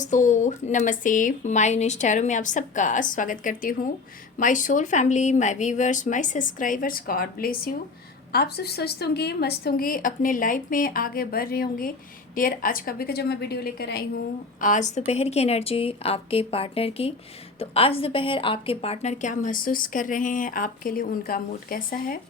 दोस्तों, नमस्ते। माय यूनिस्टारो में आप सबका स्वागत करती हूँ। My soul family, my viewers, my subscribers, God bless you. आप सब स्वस्थ होंगे, मस्त होंगे, अपने लाइफ में आगे बढ़ रहे होंगे। डियर, आज कभी का जो मैं वीडियो लेकर आई हूँ, आज दोपहर की एनर्जी आपके पार्टनर की। तो आज दोपहर आपके पार्टनर क्या महसूस कर रहे हैं, आपके लिए उनका मूड कैसा है,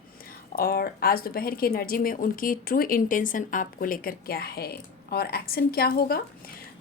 और आज दोपहर की एनर्जी में उनकी ट्रू इंटेंशन आपको लेकर क्या है और एक्शन क्या होगा।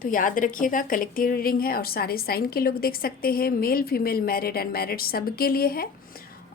तो याद रखिएगा, कलेक्टिव रीडिंग है और सारे साइन के लोग देख सकते हैं। मेल, फीमेल, मैरिड, अनमैरिड सबके लिए है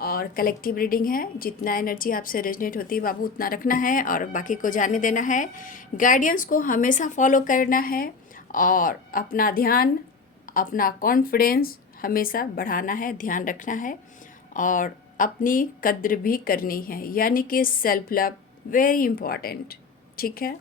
और कलेक्टिव रीडिंग है। जितना एनर्जी आपसे रेजनेट होती है बाबू उतना रखना है और बाकी को जाने देना है। गाइडेंस को हमेशा फॉलो करना है और अपना ध्यान, अपना कॉन्फिडेंस हमेशा बढ़ाना है, ध्यान रखना है और अपनी कद्र भी करनी है, यानी कि सेल्फ लव वेरी इम्पॉर्टेंट। ठीक है,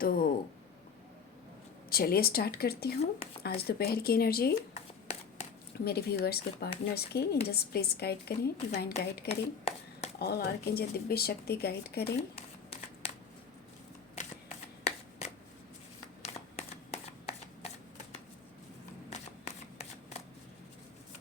तो चलिए स्टार्ट करती हूँ। आज दोपहर की एनर्जी मेरे व्यूअर्स के पार्टनर्स की एंजल्स प्लीज गाइड करें, डिवाइन गाइड करें, ऑल आर्कएंजल दिव्य शक्ति गाइड करें।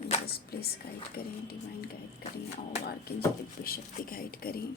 एंजल्स प्लीज गाइड करें, डिवाइन गाइड करें, ऑल आर्कएंजल दिव्य शक्ति गाइड करें,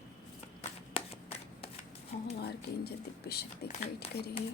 ऑल आर्कएंजल दिव्य शक्ति गाइड करें।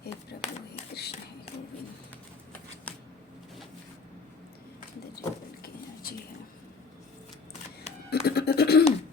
हे प्रभु, हे कृष्ण, हे गोविंद, ड्रिबल की एनर्जी है।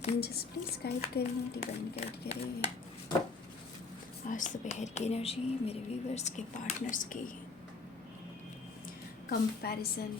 एंजल्स प्लीज गाइड करें, डिवाइन गाइड करें। आज दोपहर की एनर्जी मेरे व्यूवर्स के पार्टनर्स की कंपैरिजन।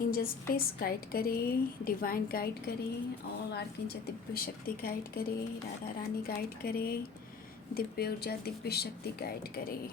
एंजल्स प्लीज गाइड करें, डिवाइन गाइड करें, ऑल आर्कएंजल दिव्य शक्ति गाइड करें, राधा रानी गाइड करें, दिव्य ऊर्जा दिव्य शक्ति गाइड करें।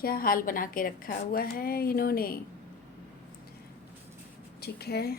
क्या हाल बना के रखा हुआ है इन्होंने। ठीक है,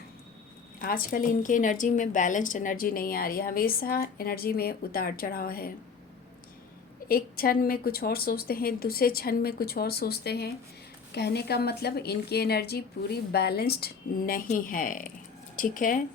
आजकल इनकी एनर्जी में बैलेंस्ड एनर्जी नहीं आ रही है, हमेशा एनर्जी में उतार चढ़ाव है। एक क्षण में कुछ और सोचते हैं, दूसरे क्षण में कुछ और सोचते हैं। कहने का मतलब इनकी एनर्जी पूरी बैलेंस्ड नहीं है। ठीक है,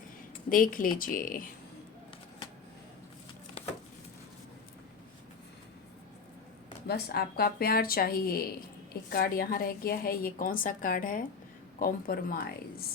देख लीजिए। बस आपका प्यार चाहिए। एक कार्ड यहाँ रह गया है, ये कौन सा कार्ड है? कॉम्प्रोमाइज़।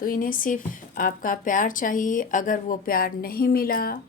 तो इन्हें सिर्फ आपका प्यार चाहिए। अगर वो प्यार नहीं मिला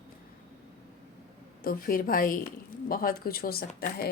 तो फिर भाई बहुत कुछ हो सकता है।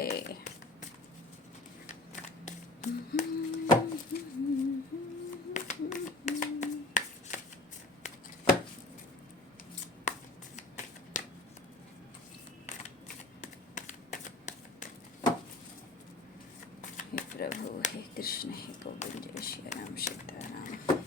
हे प्रभु, हे कृष्ण, हे गोविंद, जय श्री राम, सीताराम।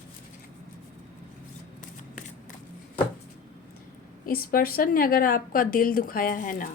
इस पर्सन ने अगर आपका दिल दुखाया है ना,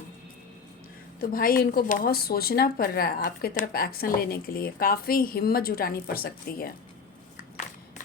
तो भाई इनको बहुत सोचना पड़ रहा है आपके तरफ एक्शन लेने के लिए। काफ़ी हिम्मत जुटानी पड़ सकती है,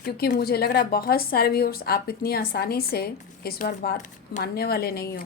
क्योंकि मुझे लग रहा है बहुत सारे व्यूअर्स आप इतनी आसानी से इस बार बात मानने वाले नहीं हो,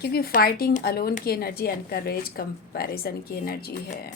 क्योंकि फाइटिंग अलोन की एनर्जी, एनकरेज, कंपैरिजन की एनर्जी है।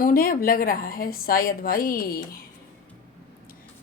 उन्हें अब लग रहा है शायद भाई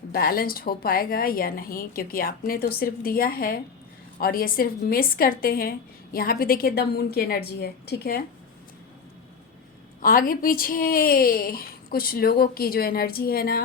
बैलेंस्ड हो पाएगा या नहीं, क्योंकि आपने तो सिर्फ दिया है और ये सिर्फ मिस करते हैं। यहाँ पे देखिए द मून की एनर्जी है। ठीक है, आगे पीछे कुछ लोगों की जो एनर्जी है ना,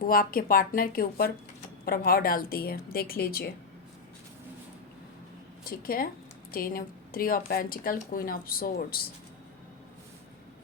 वो आपके पार्टनर के ऊपर प्रभाव डालती है, देख लीजिए। ठीक है, three of pentacle, queen of swords,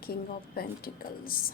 king of pentacles.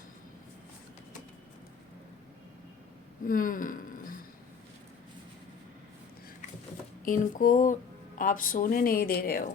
इनको आप सोने नहीं दे रहे हो।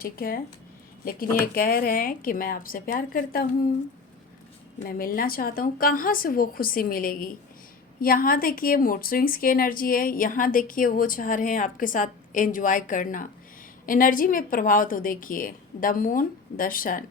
ठीक है, लेकिन ये कह रहे हैं कि मैं आपसे प्यार करता हूँ, मैं मिलना चाहता हूँ। कहाँ से वो खुशी मिलेगी? यहाँ देखिए मूड स्विंग्स की एनर्जी है। यहाँ देखिए वो चाह रहे हैं आपके साथ एंजॉय करना। एनर्जी में प्रभाव तो देखिए, द मून, द सन।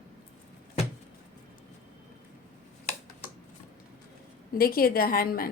देखिए the hangman.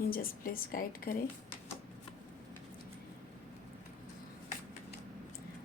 Angels please guide करें।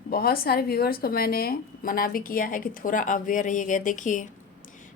बहुत सारे व्यूअर्स को मैंने मना भी किया है कि थोड़ा अवेयर रहिएगा। देखिए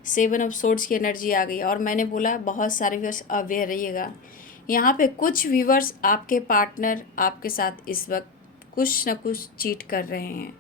7 ऑफ सोर्ड्स की एनर्जी आ गई। और मैंने बोला बहुत सारे व्यूअर्स अवेयर रहिएगा, यहाँ पे कुछ व्यूअर्स आपके पार्टनर आपके साथ इस वक्त कुछ ना कुछ चीट कर रहे हैं,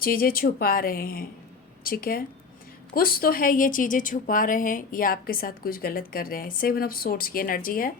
चीज़ें छुपा रहे हैं, ठीक है। कुछ तो है, ये चीज़ें छुपा रहे हैं या आपके साथ कुछ गलत कर रहे हैं। 7 ऑफ सोर्ड्स की एनर्जी है,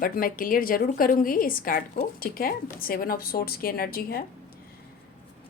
बट मैं क्लियर ज़रूर करूँगी इस कार्ड को, ठीक है। 7 ऑफ सोर्ड्स की एनर्जी है।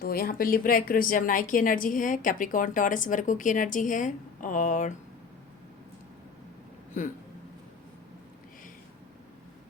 तो यहाँ पे लिब्रा, एक्वेरियस, जेमिनी की एनर्जी है, कैप्रिकॉर्न, टॉरस, वर्गो की एनर्जी है। और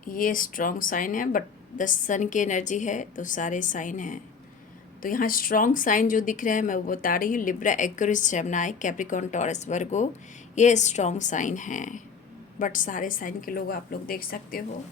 ये स्ट्रॉन्ग साइन है, बट द सन की एनर्जी है, तो सारे साइन हैं। तो यहाँ स्ट्रॉन्ग साइन जो दिख रहे हैं मैं वो बता रही हूँ। Libra, Aquarius, Gemini, Capricorn, Taurus, Virgo, ये स्ट्रॉन्ग साइन हैं, बट सारे साइन के लोग आप लोग देख सकते हो।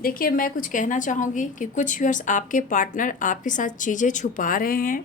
देखिए, मैं कुछ कहना चाहूँगी कि कुछ व्यूअर्स आपके पार्टनर आपके साथ चीज़ें छुपा रहे हैं,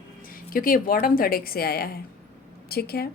क्योंकि ये बॉटम थर्ड डेक से आया है, ठीक है।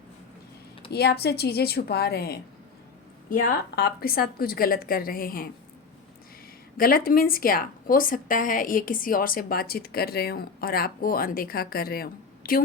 ये आपसे चीज़ें छुपा रहे हैं या आपके साथ कुछ गलत कर रहे हैं। गलत मीन्स क्या हो सकता है, ये किसी और से बातचीत कर रहे हों और आपको अनदेखा कर रहे हों। क्यों?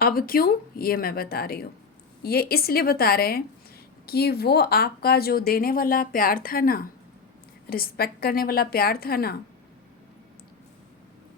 अब क्यों, ये मैं बता रही हूँ। ये इसलिए बता रहे हैं कि वो आपका जो देने वाला प्यार था ना, रिस्पेक्ट करने वाला प्यार था ना,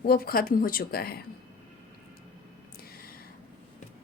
वो अब ख़त्म हो चुका है।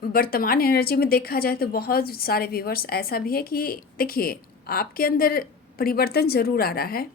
वर्तमान एनर्जी में देखा जाए तो बहुत सारे व्यूवर्स ऐसा भी है कि देखिए, आपके अंदर परिवर्तन ज़रूर आ रहा है,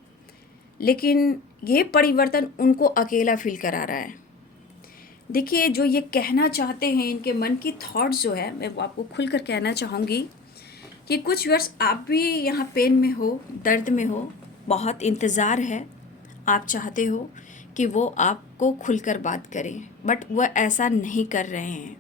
लेकिन ये परिवर्तन उनको अकेला फील करा रहा है। देखिए, जो ये कहना चाहते हैं, इनके मन की थॉट्स जो है, मैं वो आपको खुलकर कहना चाहूँगी कि कुछ व्यूअर्स आप भी यहाँ पेन में हो, दर्द में हो, बहुत इंतज़ार है, आप चाहते हो कि वो आपको खुलकर बात करें, बट वह ऐसा नहीं कर रहे हैं।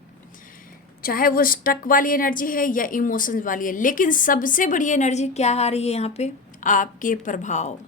चाहे वो स्टक वाली एनर्जी है या इमोशंस वाली है, लेकिन सबसे बड़ी एनर्जी क्या आ रही है यहाँ पे? आपके प्रभाव,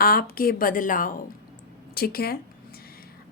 आपके बदलाव, ठीक है।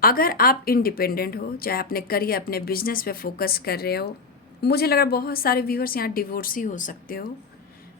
अगर आप इंडिपेंडेंट हो, चाहे अपने करियर, अपने बिजनेस पे फोकस कर रहे हो, मुझे लगा बहुत सारे व्यूअर्स यहाँ डिवोर्सी हो सकते हो,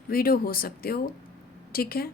विडो हो सकते हो, ठीक है।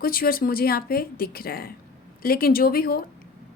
कुछ व्यूअर्स मुझे यहाँ पे दिख रहा है, लेकिन जो भी हो,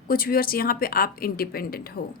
कुछ व्यूअर्स यहाँ पे आप इंडिपेंडेंट हो।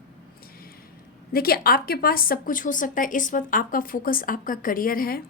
देखिए, आपके पास सब कुछ हो सकता है। इस वक्त आपका फोकस आपका करियर है,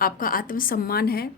आपका आत्मसम्मान है,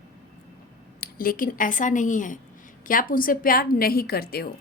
लेकिन ऐसा नहीं है कि आप उनसे प्यार नहीं करते हो,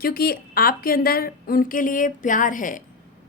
क्योंकि आपके अंदर उनके लिए प्यार है,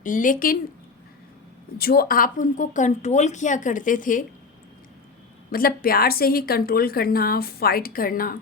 लेकिन जो आप उनको कंट्रोल किया करते थे, मतलब प्यार से ही कंट्रोल करना, फाइट करना,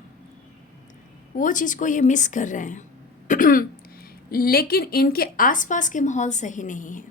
वो चीज़ को ये मिस कर रहे हैं। लेकिन इनके आसपास के माहौल सही नहीं है।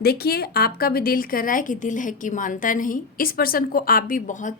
देखिए, आपका भी दिल कर रहा है कि दिल है कि मानता नहीं। इस पर्सन को आप भी बहुत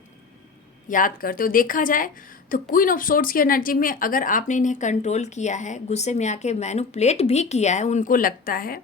याद करते हो। देखा जाए तो क्वीन ऑफ सोर्ड्स की एनर्जी में अगर आपने इन्हें कंट्रोल किया है, गुस्से में आके मैनिपुलेट भी किया है, उनको लगता है,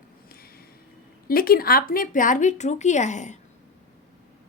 लेकिन आपने प्यार भी ट्रू किया है,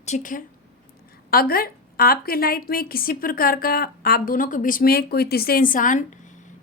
ठीक है। अगर आपके लाइफ में किसी प्रकार का आप दोनों के बीच में कोई तीसरे इंसान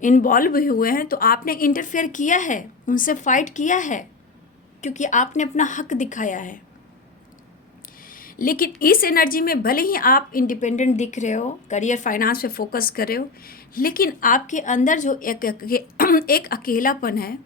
इन्वॉल्व भी हुए हैं, तो आपने इंटरफेयर किया है, उनसे फाइट किया है, क्योंकि आपने अपना हक दिखाया है। लेकिन इस एनर्जी में भले ही आप इंडिपेंडेंट दिख रहे हो, करियर, फाइनेंस पे फोकस कर रहे हो, लेकिन आपके अंदर जो एक अकेलापन है,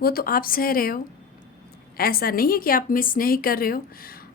वो तो आप सह रहे हो। ऐसा नहीं है कि आप मिस नहीं कर रहे हो,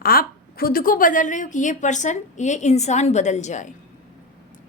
आप खुद को बदल रहे हो कि ये पर्सन, ये इंसान बदल जाए।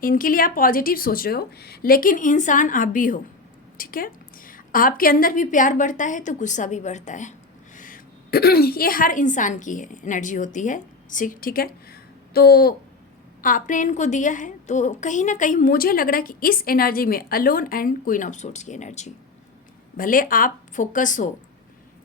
इनके लिए आप पॉजिटिव सोच रहे हो, लेकिन इंसान आप भी हो, ठीक है। आपके अंदर भी प्यार बढ़ता है तो गुस्सा भी बढ़ता है। ये हर इंसान की है एनर्जी होती है, ठीक है। तो आपने इनको दिया है, तो कहीं ना कहीं मुझे लग रहा है कि इस एनर्जी में alone and queen of swords की एनर्जी, भले आप फोकस हो,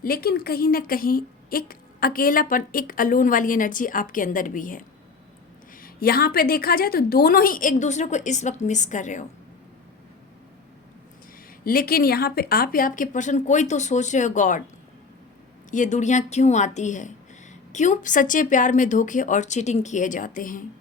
लेकिन कहीं ना कहीं एक अकेलापन, एक अलोन वाली एनर्जी आपके अंदर भी है। यहाँ पे देखा जाए तो दोनों ही एक दूसरे को इस वक्त मिस कर रहे हो, लेकिन यहाँ पे आप या आपके पर्सन कोई तो सोच रहे हो, गॉड, ये दुनिया क्यों आती है, क्यों सच्चे प्यार में धोखे और चीटिंग किए जाते हैं,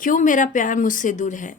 क्यों मेरा प्यार मुझसे दूर है,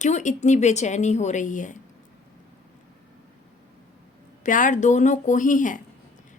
क्यों इतनी बेचैनी हो रही है। प्यार दोनों को ही है,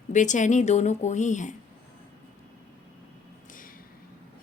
बेचैनी दोनों को ही है।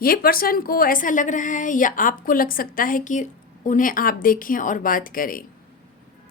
ये पर्सन को ऐसा लग रहा है या आपको लग सकता है कि उन्हें आप देखें और बात करें,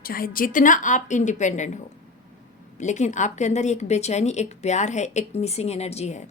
चाहे जितना आप इंडिपेंडेंट हो, लेकिन आपके अंदर एक बेचैनी, एक प्यार है, एक मिसिंग एनर्जी है।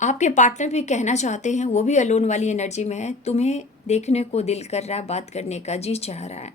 आपके पार्टनर भी कहना चाहते हैं, वो भी अलोन वाली एनर्जी में है, तुम्हें देखने को दिल कर रहा है, बात करने का जी चाह रहा है,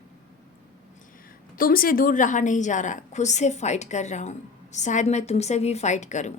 तुमसे दूर रहा नहीं जा रहा, खुद से फाइट कर रहा हूँ, शायद मैं तुमसे भी फाइट करूँ,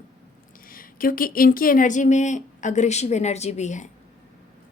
क्योंकि इनकी एनर्जी में अग्रेसिव एनर्जी भी है।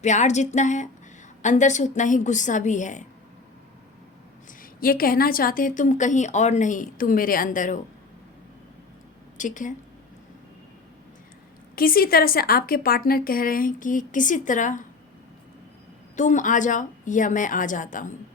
प्यार जितना है अंदर से उतना ही गुस्सा भी है। ये कहना चाहते हैं तुम कहीं और नहीं, तुम मेरे अंदर हो। ठीक है, किसी तरह से आपके पार्टनर कह रहे हैं कि किसी तरह तुम आ जाओ या मैं आ जाता हूँ।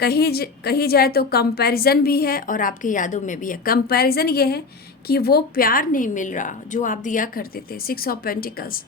कही जाए तो कंपैरिजन भी है और आपके यादों में भी है। कंपैरिजन ये है कि वो प्यार नहीं मिल रहा जो आप दिया करते थे। 6 ऑफ पेंटिकल्स,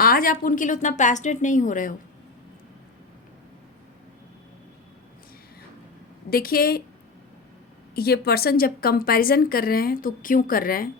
आज आप उनके लिए उतना पैशनेट नहीं हो रहे हो। देखिए, ये पर्सन जब कंपैरिजन कर रहे हैं तो क्यों कर रहे हैं,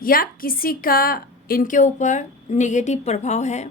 या किसी का इनके ऊपर नेगेटिव प्रभाव है।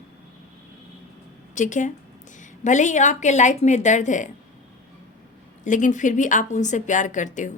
ठीक है, भले ही आपके लाइफ में दर्द है लेकिन फिर भी आप उनसे प्यार करते हो।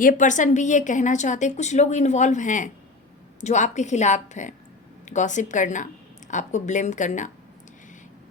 ये पर्सन भी ये कहना चाहते हैं, कुछ लोग इन्वॉल्व हैं जो आपके खिलाफ हैं, गॉसिप करना, आपको ब्लेम करना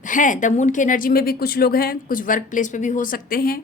है। द मून की एनर्जी में भी कुछ लोग हैं, कुछ वर्क प्लेस पे भी हो सकते हैं,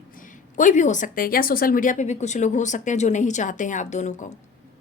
कोई भी हो सकते हैं, या सोशल मीडिया पे भी कुछ लोग हो सकते हैं जो नहीं चाहते हैं आप दोनों को।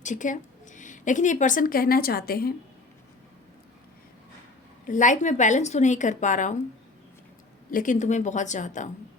ठीक है, लेकिन ये पर्सन कहना चाहते हैं लाइफ में बैलेंस तो नहीं कर पा रहा हूँ लेकिन तुम्हें बहुत चाहता हूँ।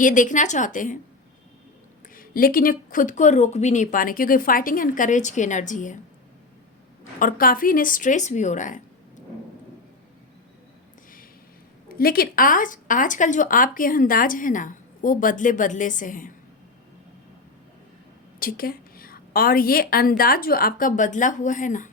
ये देखना चाहते हैं लेकिन ये खुद को रोक भी नहीं पा रहे, क्योंकि फाइटिंग एंड करेज की एनर्जी है और काफ़ी इन्हें स्ट्रेस भी हो रहा है। लेकिन आजकल जो आपके अंदाज है ना, वो बदले बदले से हैं। ठीक है, और ये अंदाज जो आपका बदला हुआ है ना,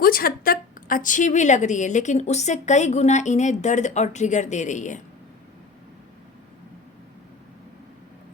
कुछ हद तक अच्छी भी लग रही है लेकिन उससे कई गुना इन्हें दर्द और ट्रिगर दे रही है।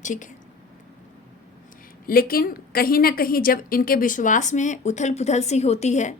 ठीक है, लेकिन कहीं ना कहीं जब इनके विश्वास में उथल पुथल सी होती है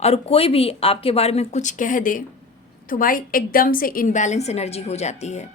और कोई भी आपके बारे में कुछ कह दे तो भाई एकदम से इनबैलेंस एनर्जी हो जाती है।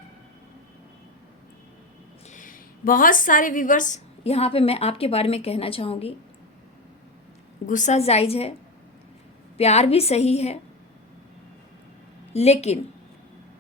बहुत सारे व्यूवर्स, यहाँ पे मैं आपके बारे में कहना चाहूँगी, गुस्सा जायज़ है, प्यार भी सही है, लेकिन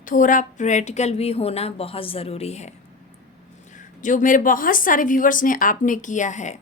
थोड़ा प्रैक्टिकल भी होना बहुत ज़रूरी है। जो मेरे बहुत सारे व्यूवर्स ने आपने किया है।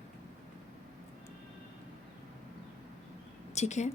ठीक है,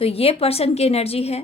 तो ये पर्सन की एनर्जी है,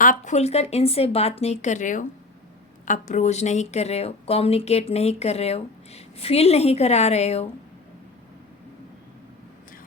आप खुलकर इनसे बात नहीं कर रहे हो, अप्रोच नहीं कर रहे हो, कम्युनिकेट नहीं कर रहे हो, फील नहीं करा रहे हो।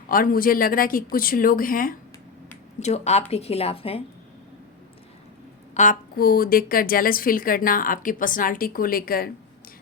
और मुझे लग रहा है कि कुछ लोग हैं जो आपके खिलाफ हैं, आपको देखकर जेलस फील करना, आपकी पर्सनालिटी को लेकर।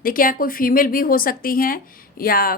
देखिए, यहाँ कोई फीमेल भी हो सकती हैं, या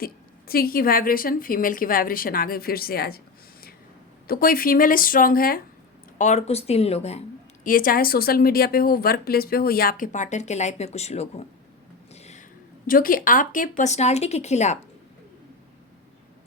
3 की वाइब्रेशन, फीमेल की वाइब्रेशन आ गई फिर से आज। तो कोई फीमेल स्ट्रांग है और कुछ 3 लोग हैं। ये चाहे सोशल मीडिया पे हो, वर्क प्लेस पे हो, या आपके पार्टनर के लाइफ में कुछ लोग हों जो कि आपके पर्सनालिटी के खिलाफ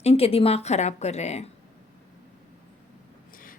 इनके दिमाग ख़राब कर रहे हैं,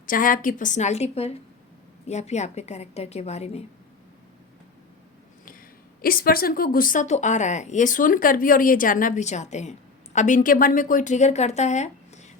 चाहे आपकी पर्सनालिटी पर या फिर आपके कैरेक्टर के बारे में। इस पर्सन को गुस्सा तो आ रहा है, ये सुनकर भी, और ये जानना भी चाहते हैं। अब इनके मन में कोई ट्रिगर करता है,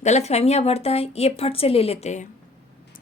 गलत फहमियाँ भरता है, ये फट से ले लेते हैं।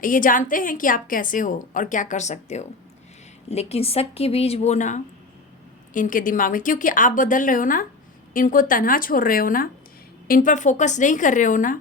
ये जानते हैं कि आप कैसे हो और क्या कर सकते हो, लेकिन शक के बीज बोना इनके दिमाग में, क्योंकि आप बदल रहे हो ना, इनको तनहा छोड़ रहे हो ना, इन पर फोकस नहीं कर रहे हो ना,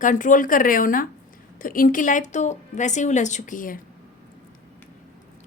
कंट्रोल कर रहे हो ना, तो इनकी लाइफ तो वैसे ही उलझ चुकी है।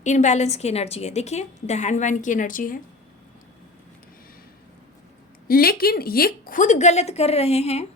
इनबैलेंस की एनर्जी है। देखिए, द हैंडमैन की एनर्जी है, लेकिन ये खुद गलत कर रहे हैं,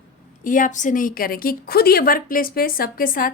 ये आपसे नहीं करें कि खुद ये वर्क प्लेस पे सबके साथ,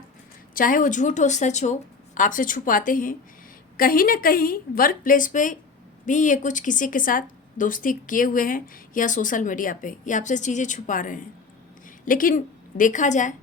चाहे वो झूठ हो सच हो, आपसे छुपाते हैं। कहीं ना कहीं वर्क प्लेस पे भी ये कुछ किसी के साथ दोस्ती किए हुए हैं, या सोशल मीडिया पे ये आपसे चीज़ें छुपा रहे हैं। लेकिन देखा जाए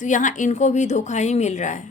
तो यहाँ इनको भी धोखा ही मिल रहा है।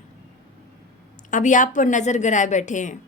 अभी आप पर नज़र गड़ाए बैठे हैं,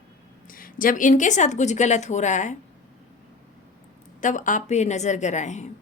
जब इनके साथ कुछ गलत हो रहा है तब आप पे नज़र गड़ाए हैं।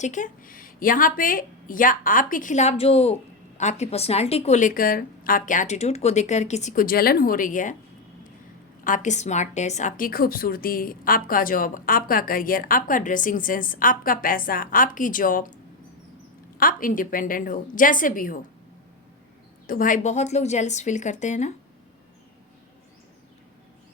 ठीक है, यहाँ पे या आपके खिलाफ जो आपकी पर्सनालिटी को लेकर, आपके एटीट्यूड को देकर किसी को जलन हो रही है, आपकी स्मार्टनेस, आपकी खूबसूरती, आपका जॉब, आपका करियर, आपका ड्रेसिंग सेंस, आपका पैसा, आपकी जॉब, आप इंडिपेंडेंट हो, जैसे भी हो, तो भाई बहुत लोग जेलस फील करते हैं ना।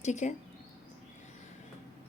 ठीक है,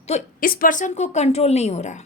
तो इस पर्सन को कंट्रोल नहीं हो रहा,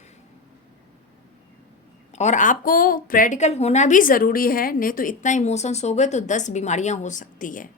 और आपको प्रैक्टिकल होना भी ज़रूरी है, नहीं तो इतना इमोशंस हो गए तो 10 बीमारियां हो सकती है।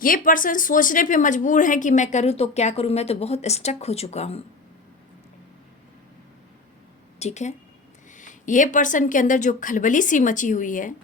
ये पर्सन सोचने पे मजबूर है कि मैं करूँ तो क्या करूँ, मैं तो बहुत स्टक हो चुका हूँ। ठीक है, ये पर्सन के अंदर जो खलबली सी मची हुई है,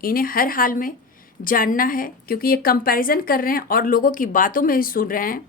इन्हें हर हाल में जानना है, क्योंकि ये कंपैरिजन कर रहे हैं और लोगों की बातों में भी सुन रहे हैं।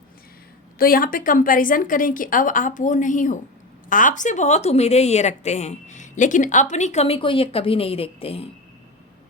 तो यहाँ पे कंपैरिजन करें कि अब आप वो नहीं हो। आपसे बहुत उम्मीदें ये रखते हैं, लेकिन अपनी कमी को ये कभी नहीं देखते हैं।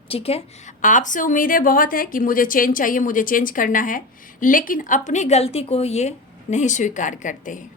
ठीक है, आपसे उम्मीदें बहुत है कि मुझे चेंज चाहिए, मुझे चेंज करना है, लेकिन अपनी गलती को ये नहीं स्वीकार करते हैं।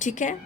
ठीक है,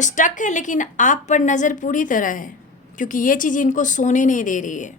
स्टक है, लेकिन आप पर नज़र पूरी तरह है, क्योंकि ये चीज़ इनको सोने नहीं दे रही है,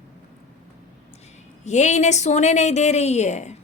ये इन्हें सोने नहीं दे रही है,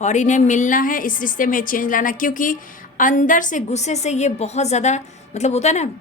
और इन्हें मिलना है, इस रिश्ते में चेंज लाना, क्योंकि अंदर से गुस्से से ये बहुत ज़्यादा, मतलब होता है ना,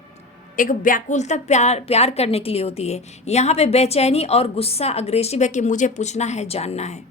एक व्याकुलता प्यार प्यार करने के लिए होती है। यहाँ पे बेचैनी और गुस्सा अग्रेसिव है कि मुझे पूछना है, जानना है।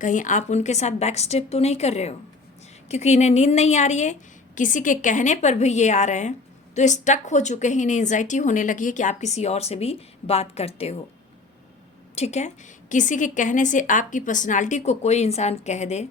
कहीं आप उनके साथ बैक स्टेप तो नहीं कर रहे हो, क्योंकि इन्हें नींद नहीं आ रही है, किसी के कहने पर भी ये आ रहे हैं, तो स्टक हो चुके हैं, इन्हें एंजाइटी होने लगी है कि आप किसी और से भी बात करते हो। ठीक है, किसी के कहने से आपकी पर्सनालिटी को कोई इंसान कह दे,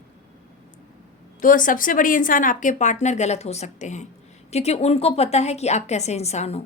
तो सबसे बड़ी इंसान आपके पार्टनर गलत हो सकते हैं, क्योंकि उनको पता है कि आप कैसे इंसान हो,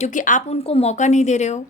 क्योंकि आप उनको मौका नहीं दे रहे हो।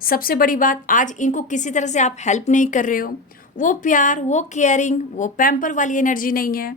सबसे बड़ी बात, आज इनको किसी तरह से आप हेल्प नहीं कर रहे हो। वो प्यार, वो केयरिंग, वो पैम्पर वाली एनर्जी नहीं है।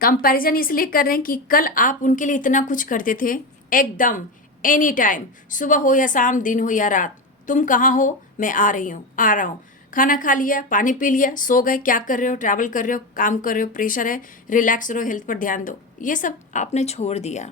कंपैरिजन इसलिए कर रहे हैं कि कल आप उनके लिए इतना कुछ करते थे, एकदम एनी टाइम, सुबह हो या शाम, दिन हो या रात, तुम कहाँ हो, मैं आ रही हूँ, आ रहा हूँ, खाना खा लिया, पानी पी लिया, सो गए, क्या कर रहे हो, ट्रैवल कर रहे हो, काम कर रहे हो, प्रेशर है, रिलैक्स रहो, हेल्थ पर ध्यान दो, ये सब आपने छोड़ दिया।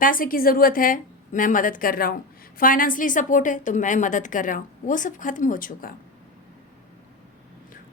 पैसे की ज़रूरत है, मैं मदद कर रहा हूँ, फाइनेंशियली सपोर्ट है तो मैं मदद कर रहा हूँ, वो सब खत्म हो चुका।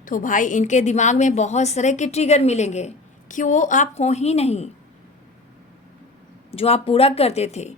तो भाई इनके दिमाग में बहुत सारे के ट्रिगर मिलेंगे कि वो आप हो ही नहीं, जो आप पूरा करते थे।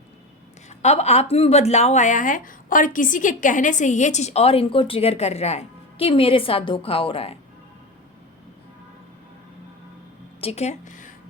अब आप में बदलाव आया है, और किसी के कहने से ये चीज़ और इनको ट्रिगर कर रहा है कि मेरे साथ धोखा हो रहा है। ठीक है,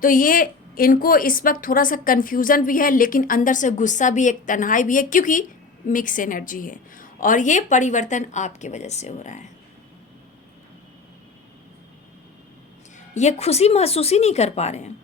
तो ये इनको इस वक्त थोड़ा सा कन्फ्यूज़न भी है, लेकिन अंदर से गुस्सा भी, एक तन्हाई भी है, क्योंकि मिक्स एनर्जी है, और ये परिवर्तन आपकी वजह से हो रहा है। ये खुशी महसूस ही नहीं कर पा रहे हैं।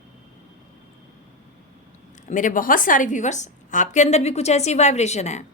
मेरे बहुत सारे व्यूवर्स, आपके अंदर भी कुछ ऐसी वाइब्रेशन है,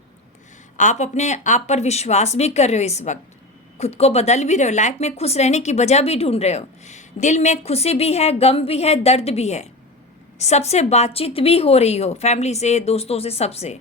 आप अपने आप पर विश्वास भी कर रहे हो, इस वक्त खुद को बदल भी रहे हो, लाइफ में खुश रहने की वजह भी ढूंढ रहे हो, दिल में खुशी भी है, गम भी है, दर्द भी है, सबसे बातचीत भी हो रही हो, फैमिली से, दोस्तों से, सबसे,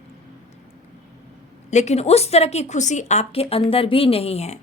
लेकिन उस तरह की खुशी आपके अंदर भी नहीं है।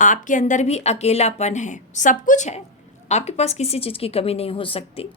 आपके अंदर भी अकेलापन है। सब कुछ है, आपके पास किसी चीज़ की कमी नहीं हो सकती,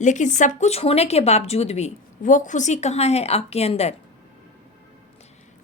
लेकिन सब कुछ होने के बावजूद भी वो खुशी कहाँ है आपके अंदर।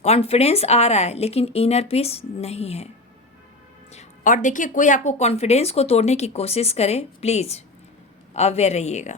कॉन्फिडेंस आ रहा है, लेकिन इनर पीस नहीं है। और देखिए, कोई आपको कॉन्फिडेंस को तोड़ने की कोशिश करे, प्लीज़ अवेयर रहिएगा,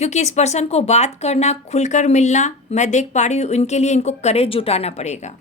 क्योंकि इस पर्सन को बात करना, खुलकर मिलना, मैं देख पा रही हूँ, इनके लिए इनको करेज जुटाना पड़ेगा,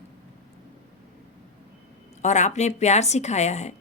और आपने प्यार सिखाया है।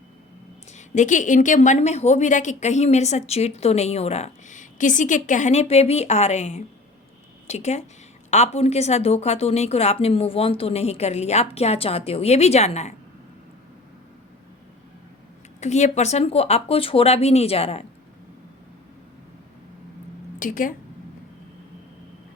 देखिए, इनके मन में हो भी रहा है कि कहीं मेरे साथ चीट तो नहीं हो रहा, किसी के कहने पे भी आ रहे हैं। ठीक है, आप उनके साथ धोखा तो नहीं कर, आपने मूव ऑन तो नहीं कर लिया, आप क्या चाहते हो ये भी जानना है, क्योंकि ये पर्सन को आपको छोड़ा भी नहीं जा रहा है। ठीक है,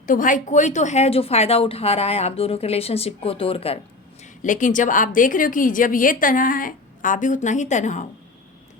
तो भाई कोई तो है जो फ़ायदा उठा रहा है आप दोनों के रिलेशनशिप को तोड़कर, लेकिन जब आप देख रहे हो कि जब ये तनहा है, आप भी उतना ही तनहा हो।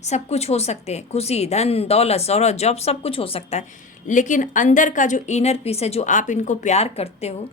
सब कुछ हो सकते हैं, खुशी, धन, दौलत, शोहरत, जॉब, सब कुछ हो सकता है, लेकिन अंदर का जो इनर पीस है, जो आप इनको प्यार करते हो,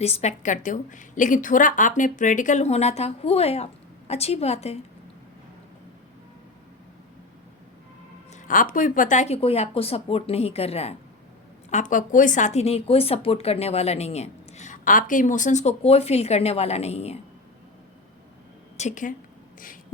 रिस्पेक्ट करते हो, लेकिन थोड़ा आपने प्रैक्टिकल होना था, हुए आप, अच्छी बात है। आपको भी पता है कि कोई आपको सपोर्ट नहीं कर रहा है, आपका कोई साथी नहीं, कोई सपोर्ट करने वाला नहीं है, आपके इमोशंस को कोई फील करने वाला नहीं है, ठीक है।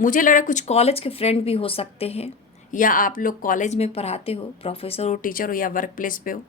मुझे लग रहा है कुछ कॉलेज के फ्रेंड भी हो सकते हैं, या आप लोग कॉलेज में पढ़ाते हो, प्रोफेसर हो, टीचर हो, या वर्क प्लेस पे हो,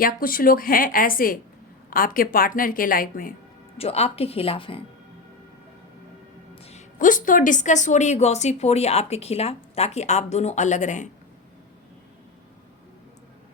या कुछ लोग हैं ऐसे आपके पार्टनर के लाइफ में जो आपके खिलाफ हैं। कुछ तो डिस्कस हो रही है, गॉसिप हो रही है आपके खिलाफ, ताकि आप दोनों अलग रहें,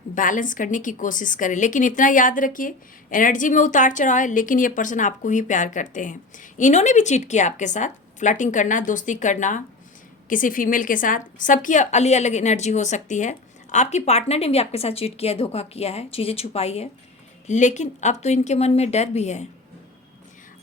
बैलेंस करने की कोशिश करें। लेकिन इतना याद रखिए, एनर्जी में उतार चढ़ाव है, लेकिन ये पर्सन आपको ही प्यार करते हैं। इन्होंने भी चीट किया आपके साथ, फ्लर्टिंग करना, दोस्ती करना किसी फीमेल के साथ, सबकी अलग अलग एनर्जी हो सकती है। आपकी पार्टनर ने भी आपके साथ चीट किया है, धोखा किया है, चीज़ें छुपाई है, लेकिन अब तो इनके मन में डर भी है।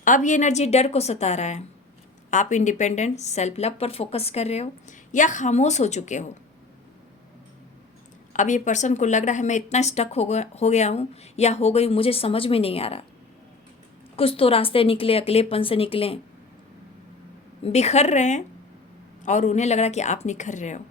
अब ये एनर्जी डर को सता रहा है। आप इंडिपेंडेंट सेल्फ लव पर फोकस कर रहे हो या खामोश हो चुके हो। अब ये पर्सन को लग रहा है मैं इतना स्टक हो गया हूँ या हो गई, मुझे समझ में नहीं आ रहा। कुछ तो रास्ते निकले, अकेलेपन से निकले, बिखर रहे हैं, और उन्हें लग रहा कि आप निखर रहे हो।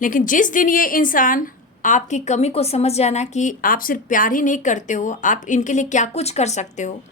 लेकिन जिस दिन ये इंसान आपकी कमी को समझ जाना कि आप सिर्फ प्यार ही नहीं करते हो, आप इनके लिए क्या कुछ कर सकते हो,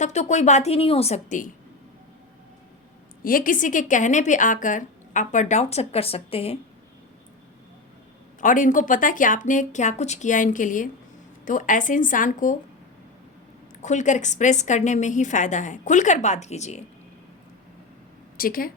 तब तो कोई बात ही नहीं हो सकती। ये किसी के कहने पे आकर आप पर डाउट सब कर सकते हैं, और इनको पता कि आपने क्या कुछ किया इनके लिए। तो ऐसे इंसान को खुलकर एक्सप्रेस करने में ही फ़ायदा है। खुलकर बात कीजिए, ठीक है।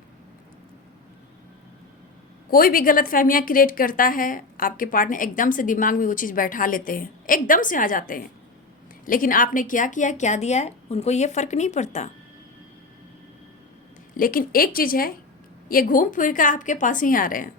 कोई भी गलत फहमियाँ क्रिएट करता है, आपके पार्टनर एकदम से दिमाग में वो चीज़ बैठा लेते हैं, एकदम से आ जाते हैं। लेकिन आपने क्या किया, क्या दिया है, उनको ये फ़र्क नहीं पड़ता। लेकिन एक चीज़ है, ये घूम फिर कर आपके पास ही आ रहे हैं।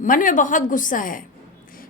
मन में बहुत गुस्सा है,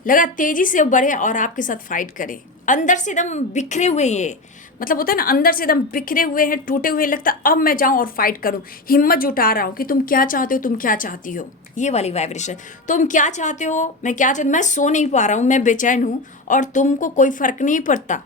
लगा तेज़ी से बढ़े और आपके साथ फाइट करें। अंदर से एकदम बिखरे हुए, ये मतलब होता है ना, अंदर से एकदम बिखरे हुए हैं, टूटे हुए, लगता अब मैं जाऊं और फाइट करूं। हिम्मत जुटा रहा हूं कि तुम क्या चाहते हो, तुम क्या चाहती हो, ये वाली वाइब्रेशन। तुम क्या चाहते हो, मैं क्या चाहती, मैं सो नहीं पा रहा हूँ, मैं बेचैन हूँ, और तुमको कोई फ़र्क नहीं पड़ता।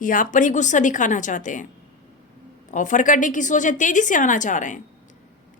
ये आप पर ही गुस्सा दिखाना चाहते हैं, ऑफर करने की सोच है, तेज़ी से आना चाह रहे हैं।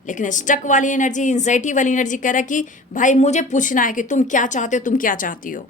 लेकिन स्टक वाली एनर्जी, एंजाइटी वाली एनर्जी कह रहा है कि भाई मुझे पूछना है कि तुम क्या चाहते हो, तुम क्या चाहती हो।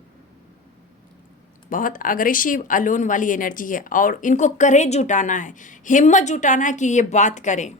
बहुत अग्रेसिव अलोन वाली एनर्जी है, और इनको करेज जुटाना है, हिम्मत जुटाना है कि ये बात करें,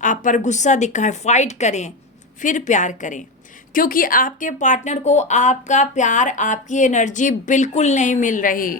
आप पर गुस्सा दिखाएं, फाइट करें, फिर प्यार करें। क्योंकि आपके पार्टनर को आपका प्यार, आपकी एनर्जी बिल्कुल नहीं मिल रही।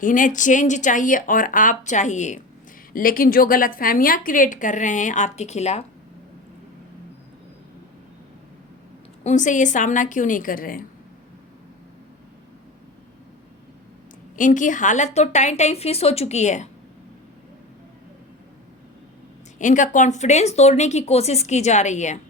इन्हें चेंज चाहिए और आप चाहिए। लेकिन जो गलतफहमियां क्रिएट कर रहे हैं आपके खिलाफ, उनसे ये सामना क्यों नहीं कर रहे हैं? इनकी हालत तो टाइम टाइम फिक्स हो चुकी है। इनका कॉन्फिडेंस तोड़ने की कोशिश की जा रही है।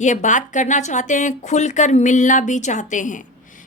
ये बात करना चाहते हैं, खुलकर मिलना भी चाहते हैं,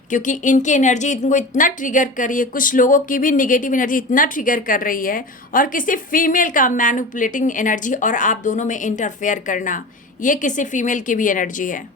क्योंकि इनकी एनर्जी इनको इतना ट्रिगर कर रही है, कुछ लोगों की भी नेगेटिव एनर्जी इतना ट्रिगर कर रही है, और किसी फीमेल का मैनिपुलेटिंग एनर्जी और आप दोनों में इंटरफेयर करना, ये किसी फीमेल की भी एनर्जी है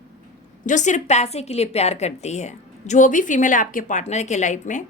जो सिर्फ पैसे के लिए प्यार करती है। जो भी फीमेल है आपके पार्टनर के लाइफ में,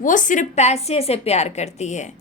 वो सिर्फ पैसे से प्यार करती है।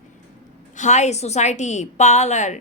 हाई सोसाइटी, पार्लर,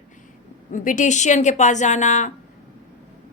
ब्यूटिशियन के पास जाना,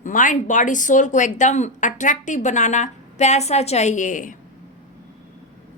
माइंड बॉडी सोल को एकदम अट्रैक्टिव बनाना, पैसा चाहिए।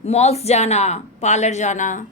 मॉल्स जाना, पार्लर जाना,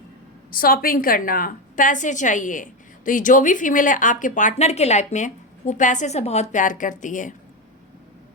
शॉपिंग करना, पैसे चाहिए। तो ये जो भी फीमेल है आपके पार्टनर के लाइफ में, वो पैसे से बहुत प्यार करती है।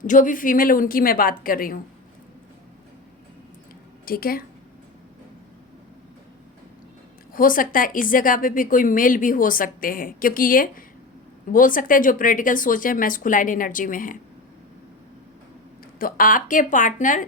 जो भी फीमेल है उनकी मैं बात कर रही हूँ, ठीक है। हो सकता है इस जगह पे भी कोई मेल भी हो सकते हैं, क्योंकि ये बोल सकते हैं जो प्रैक्टिकल सोच है मैस्कुलाइन एनर्जी में है। तो आपके पार्टनर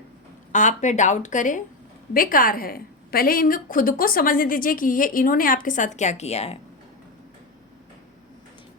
आप पे डाउट करे, बेकार है। पहले इनको खुद को समझने दीजिए कि ये इन्होंने आपके साथ क्या किया है।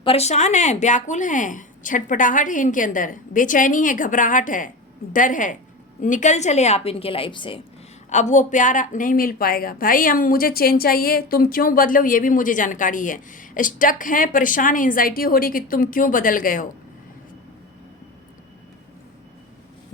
परेशान है, व्याकुल हैं, छटपटाहट है इनके अंदर, बेचैनी है, घबराहट है, डर है। निकल चले आप इनके लाइफ से। अब वो प्यार नहीं मिल पाएगा। भाई मुझे चेंज चाहिए, तुम क्यों बदलो ये भी मुझे जानकारी है। स्टक है, परेशान है, एंजाइटी हो रही कि तुम क्यों बदल गए हो,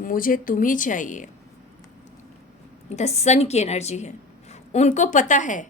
मुझे तुम ही चाहिए। द सन की एनर्जी है। उनको पता है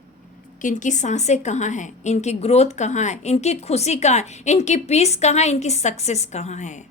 कि इनकी सांसें कहाँ हैं, इनकी ग्रोथ कहाँ है, इनकी खुशी कहाँ है, इनकी पीस कहाँ है, इनकी सक्सेस कहाँ है।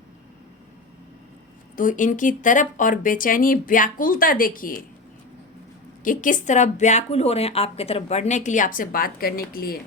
तो इनकी तरफ और बेचैनी, व्याकुलता देखिए कि किस तरह व्याकुल हो रहे हैं आपके तरफ बढ़ने के लिए, आपसे बात करने के लिए।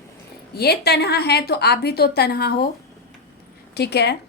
ये तन्हा है तो आप भी तो तन्हा हो, ठीक है।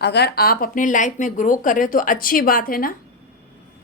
अगर आप अपने लाइफ में ग्रो कर रहे हो तो अच्छी बात है ना,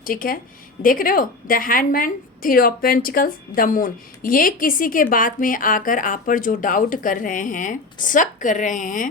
ठीक है। देख रहे हो, the handman, three of pentacles, the moon. ये किसी के बात में आकर आप पर जो डाउट कर रहे हैं, शक कर रहे हैं,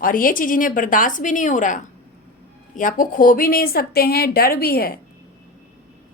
और ये चीज़ इन्हें बर्दाश्त भी नहीं हो रहा, ये आपको खो भी नहीं सकते हैं, डर भी है।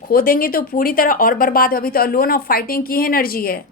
खो देंगे तो पूरी तरह और बर्बाद है। अभी तो अलोन ऑफ फाइटिंग की एनर्जी है,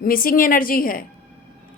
मिसिंग एनर्जी है।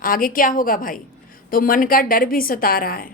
आगे क्या होगा भाई? तो मन का डर भी सता रहा है।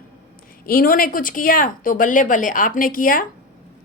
इन्होंने कुछ किया तो बल्ले बल्ले, आपने किया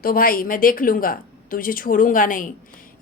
तो भाई मैं देख लूँगा, तुझे छोड़ूंगा नहीं।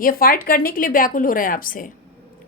ये फाइट करने के लिए व्याकुल हो रहे हैं आपसे।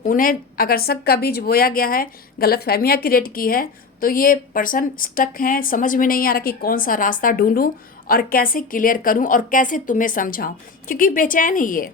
उन्हें अगर शक का बीज बोया गया है, गलतफहमियां क्रिएट की है, तो ये पर्सन स्टक हैं, समझ में नहीं आ रहा कि कौन सा रास्ता ढूंढूं और कैसे क्लियर करूं और कैसे तुम्हें समझाऊं, क्योंकि बेचैन है ये।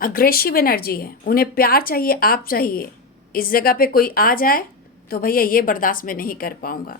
अग्रेसिव एनर्जी है, उन्हें प्यार चाहिए, आप चाहिए। इस जगह पे कोई आ जाए तो भैया ये बर्दाश्त में नहीं कर पाऊंगा।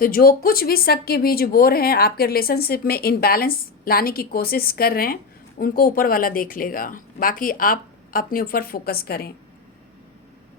तो जो कुछ भी शक के बीज बो रहे हैं, आपके रिलेशनशिप में इनबैलेंस लाने की कोशिश कर रहे हैं, उनको ऊपर वाला देख लेगा। बाकी आप अपने ऊपर फोकस करें,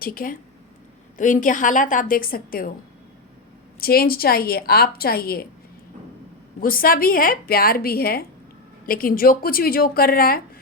ठीक है। तो इनके हालात आप देख सकते हो। चेंज चाहिए, आप चाहिए, गुस्सा भी है, प्यार भी है, लेकिन जो कुछ भी जो कर रहा है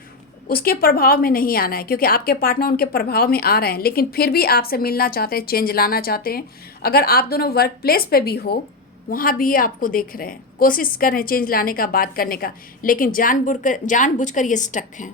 उसके प्रभाव में नहीं आना है, क्योंकि आपके पार्टनर उनके प्रभाव में आ रहे हैं, लेकिन फिर भी आपसे मिलना चाहते हैं, चेंज लाना चाहते हैं। अगर आप दोनों वर्क प्लेस पे भी हो, वहाँ भी ये आपको देख रहे हैं, कोशिश कर रहे हैं चेंज लाने का, बात करने का, लेकिन जानबूझकर ये स्टक हैं।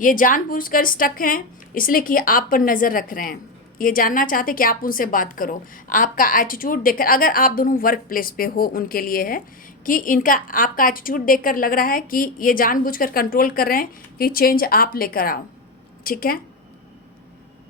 ये जानबूझकर स्टक हैं इसलिए कि आप पर नज़र रख रहे हैं। ये जानना चाहते कि आप उनसे बात करो। आपका एटीट्यूड देखकर, अगर आप दोनों वर्क प्लेस पे हो, उनके लिए है कि इनका आपका एटीट्यूड देखकर लग रहा है कि ये जानबूझकर कंट्रोल कर रहे हैं कि चेंज आप लेकर आओ, ठीक है।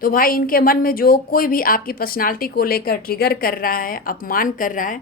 तो भाई इनके मन में जो कोई भी आपकी पर्सनालिटी को लेकर ट्रिगर कर रहा है, अपमान कर रहा है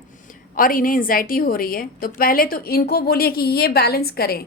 और इन्हें एंजाइटी हो रही है, तो पहले तो इनको बोलिए कि ये बैलेंस करें।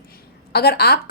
अगर आप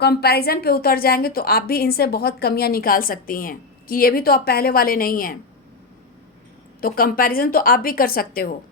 कंपैरिजन पे उतर जाएंगे तो आप भी इनसे बहुत कमियां निकाल सकती हैं कि ये भी तो आप पहले वाले नहीं हैं। तो कंपैरिजन तो आप भी कर सकते हो।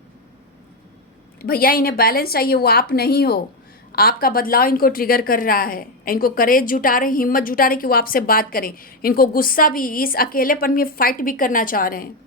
भैया इन्हें बैलेंस चाहिए, वो आप नहीं हो। आपका बदलाव इनको ट्रिगर कर रहा है, इनको करेज जुटा रहे, हिम्मत जुटा रहे कि वो आपसे बात करें। इनको गुस्सा भी, इस अकेलेपन में फाइट भी करना चाह रहे हैं।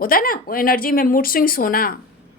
होता है ना वो एनर्जी में मूड स्विंग्स होना,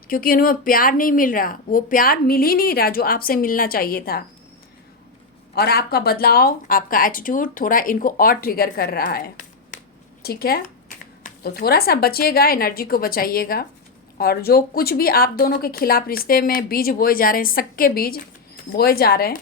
क्योंकि उन्हें प्यार नहीं मिल रहा, वो प्यार मिल ही नहीं रहा जो आपसे मिलना चाहिए था। और आपका बदलाव, आपका एटीट्यूड थोड़ा इनको और ट्रिगर कर रहा है, ठीक है। तो थोड़ा सा बचिएगा, एनर्जी को बचाइएगा। और जो कुछ भी आप दोनों के खिलाफ रिश्ते में बीज बोए जा रहे हैं, शक के बीज बोए जा रहे हैं,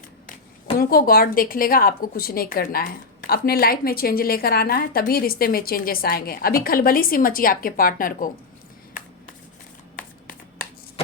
उनको गॉड देख लेगा। आपको कुछ नहीं करना है, अपने लाइफ में चेंज लेकर आना है, तभी रिश्ते में चेंजेस आएंगे। अभी खलबली सी मची आपके पार्टनर को।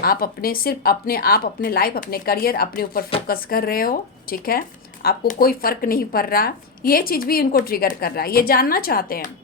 आप अपने लाइफ, अपने करियर, अपने ऊपर फोकस कर रहे हो, ठीक है। आपको कोई फ़र्क नहीं पड़ रहा। ये चीज़ भी इनको ट्रिगर कर रहा है, ये जानना चाहते हैं,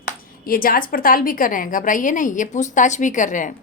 ये जांच पड़ताल भी कर रहे हैं, घबराइए नहीं। ये पूछताछ भी कर रहे हैं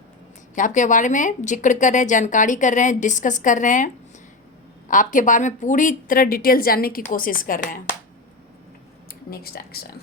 कि आपके बारे में जिक्र कर रहे हैं, जानकारी कर रहे हैं, डिस्कस कर रहे हैं, आपके बारे में पूरी तरह डिटेल्स जानने की कोशिश कर रहे हैं। नेक्स्ट एक्शन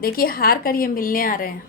देखिए, हार कर ये मिलने आ रहे हैं।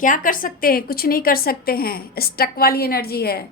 क्या कर सकते हैं? कुछ नहीं कर सकते हैं, स्टक वाली एनर्जी है।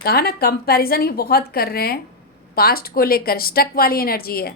कहा ना, कंपैरिजन ही बहुत कर रहे हैं पास्ट को लेकर, स्टक वाली एनर्जी है।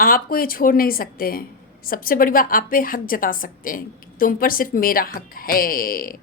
आपको ये छोड़ नहीं सकते हैं। सबसे बड़ी बात, आप पे हक जता सकते हैं, तुम पर सिर्फ मेरा हक है।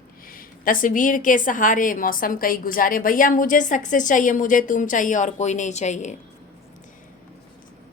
तस्वीर के सहारे मौसम कई गुजारे, भैया मुझे सक्सेस चाहिए, मुझे तुम चाहिए और कोई नहीं चाहिए।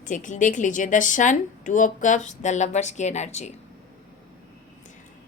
देख लीजिए, the sun, 2 of cups, the lovers की एनर्जी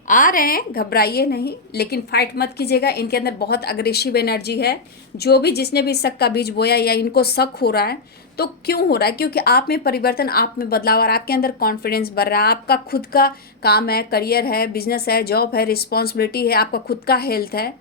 आ रहे हैं। घबराइए नहीं, लेकिन फाइट मत कीजिएगा। इनके अंदर बहुत अग्रेसिव एनर्जी है। जो भी, जिसने भी शक का बीज बोया या इनको शक हो रहा है, तो क्यों हो रहा है? क्योंकि आप में परिवर्तन, आप में बदलाव, और आपके अंदर कॉन्फिडेंस बढ़ रहा है। आपका खुद का काम है, करियर है, बिजनेस है, जॉब है, रिस्पॉन्सिबिलिटी है, आपका खुद का हेल्थ है,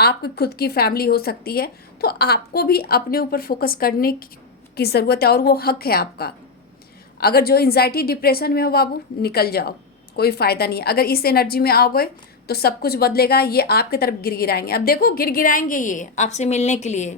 आपकी खुद की फैमिली हो सकती है। तो आपको भी अपने ऊपर फोकस करने की ज़रूरत है, और वो हक है आपका। अगर जो एंजाइटी डिप्रेशन में हो, बाबू निकल जाओ, कोई फ़ायदा नहीं। अगर इस एनर्जी में आओगे तो सब कुछ बदलेगा। ये आपके तरफ गिर गिराएंगे। अब देखो, गिर गिराएंगे ये आपसे मिलने के लिए।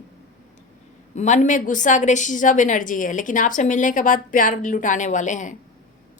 मन में गुस्सा, अग्रेसिव सब एनर्जी है, लेकिन आपसे मिलने के बाद प्यार लुटाने वाले हैं।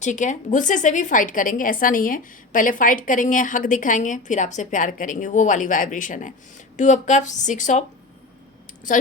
ठीक है, गुस्से से भी फाइट करेंगे, ऐसा नहीं है, पहले फाइट करेंगे, हक दिखाएंगे, फिर आपसे प्यार करेंगे, वो वाली वाइब्रेशन है। 2 of cups,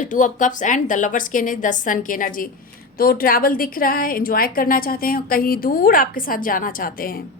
2 of cups and the lovers की एनर्जी, द सन की एनर्जी। तो ट्रैवल दिख रहा है, एंजॉय करना चाहते हैं, कहीं दूर आपके साथ जाना चाहते हैं,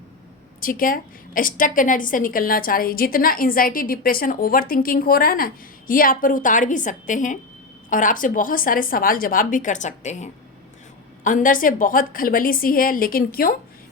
ठीक है, स्टक एनर्जी से निकलना चाह रहे हैं। जितना एंजाइटी, डिप्रेशन, ओवर थिंकिंग हो रहा है ना, ये आप पर उतार भी सकते हैं और आपसे बहुत सारे सवाल जवाब भी कर सकते हैं। अंदर से बहुत खलबली सी है, लेकिन क्यों?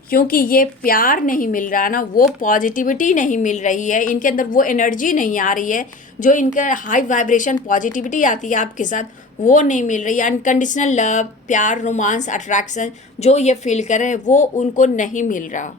क्योंकि ये प्यार नहीं मिल रहा ना, वो पॉजिटिविटी नहीं मिल रही है, इनके अंदर वो एनर्जी नहीं आ रही है जो इनका हाई वाइब्रेशन पॉजिटिविटी आती है आपके साथ, वो नहीं मिल रही है। अनकंडीशनल लव, प्यार, रोमांस, अट्रैक्शन जो ये फील कर रहे हैं वो उनको नहीं मिल रहा।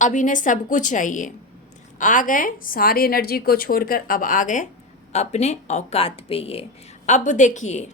अब इन्हें सब कुछ चाहिए, आ गए सारी एनर्जी को छोड़कर, अब आ गए अपने औकात पे ये। अब देखिए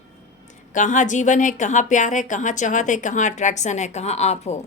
कहाँ जीवन है, कहाँ प्यार है, कहाँ चाहत है, कहाँ अट्रैक्शन है, कहाँ आप हो।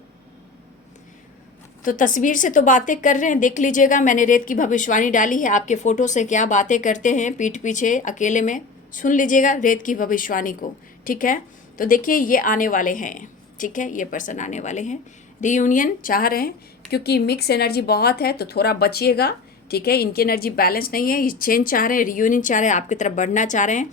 तो तस्वीर से तो बातें कर रहे हैं, देख लीजिएगा, मैंने रेत की भविष्यवाणी डाली है, आपके फ़ोटो से क्या बातें करते हैं पीठ पीछे अकेले में, सुन लीजिएगा रेत की भविष्यवाणी को, ठीक है। तो देखिए ये आने वाले हैं, ठीक है, ये पर्सन आने वाले हैं, रीयूनियन चाह रहे हैं, क्योंकि मिक्स एनर्जी बहुत है तो थोड़ा बचिएगा, ठीक है। इनकी एनर्जी बैलेंस नहीं है, ये चेंज चाह रहे हैं, रीयूनियन चाह रहे हैं, आपकी तरफ बढ़ना चाह रहे हैं,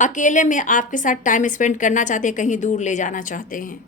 अकेले में आपके साथ टाइम स्पेंड करना चाहते हैं, कहीं दूर ले जाना चाहते हैं,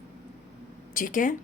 ठीक है।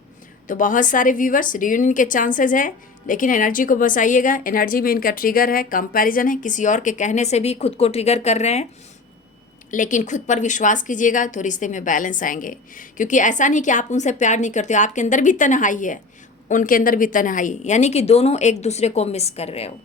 तो बहुत सारे व्यूवर्स रियूनियन के चांसेस है, लेकिन एनर्जी को बचाइएगा, एनर्जी में इनका ट्रिगर है, कंपैरिजन है, किसी और के कहने से भी खुद को ट्रिगर कर रहे हैं, लेकिन खुद पर विश्वास कीजिएगा तो रिश्ते में बैलेंस आएंगे। क्योंकि ऐसा नहीं कि आप उनसे प्यार नहीं करते हो, आपके अंदर भी तन्हाई है, उनके अंदर भी तन्हाई, यानी कि दोनों एक दूसरे को मिस कर रहे हो,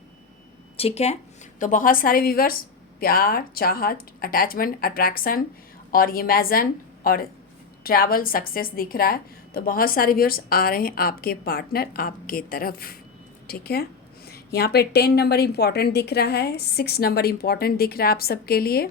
ठीक है। तो बहुत सारे व्यूवर्स प्यार, चाहत, अटैचमेंट, अट्रैक्शन और इमेजिन और ट्रैवल सक्सेस दिख रहा है। तो बहुत सारे व्यूअर्स आ रहे हैं आपके पार्टनर आपके तरफ, ठीक है। यहाँ पे 10 नंबर इम्पॉर्टेंट दिख रहा है, 6 नंबर इम्पॉर्टेंट दिख रहा है आप सबके लिए।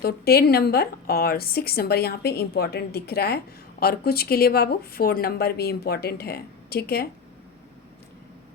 तो 10 नंबर और 6 नंबर यहाँ पे इम्पॉर्टेंट दिख रहा है, और कुछ के लिए बाबू 4 नंबर भी इम्पॉर्टेंट है, ठीक है।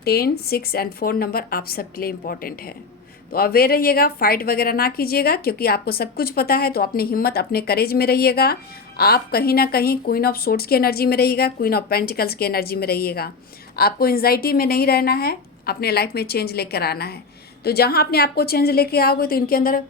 10, 6 एंड 4 नंबर आप सबके लिए इम्पॉर्टेंट है। तो अवेयर रहिएगा, फाइट वगैरह ना कीजिएगा, क्योंकि आपको सब कुछ पता है, तो अपनी हिम्मत, अपने करेज में रहिएगा। आप कहीं ना कहीं क्वीन ऑफ सोर्ड्स की एनर्जी में रहिएगा, क्वीन ऑफ पेंटिकल्स की एनर्जी में रहिएगा। आपको एंजाइटी में नहीं रहना है, अपने लाइफ में चेंज लेकर आना है। तो जहाँ अपने आप को चेंज लेके आओगे तो इनके अंदर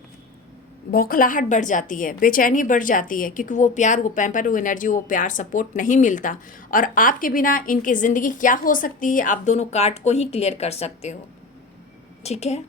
बौखलाहट बढ़ जाती है, बेचैनी बढ़ जाती है, क्योंकि वो प्यार, वो पैम्पर, वो एनर्जी, वो प्यार, सपोर्ट नहीं मिलता। और आपके बिना इनकी ज़िंदगी क्या हो सकती है, आप दोनों कार्ड को ही क्लियर कर सकते हो, ठीक है।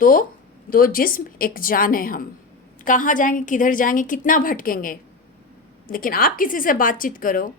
तो 2 जिस्म एक जान है, हम कहाँ जाएंगे, किधर जाएंगे, कितना भटकेंगे, लेकिन आप किसी से बातचीत करो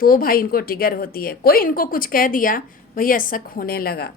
तो भाई इनको ट्रिगर होती है। कोई इनको कुछ कह दिया, भैया शक होने लगा।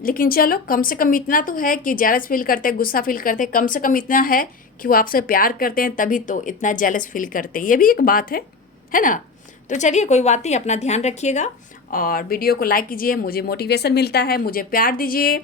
लेकिन चलो कम से कम इतना तो है कि जेलस फील करते हैं, गुस्सा फील करते हैं, कम से कम इतना है कि वो आपसे प्यार करते हैं, तभी तो इतना जेलस फील करते हैं, ये भी एक बात है ना। तो चलिए कोई बात नहीं, अपना ध्यान रखिएगा और वीडियो को लाइक कीजिए, मुझे मोटिवेशन मिलता है, मुझे प्यार दीजिए,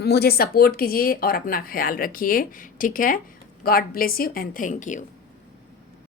मुझे सपोर्ट कीजिए और अपना ख्याल रखिए, ठीक है। God bless you and thank you.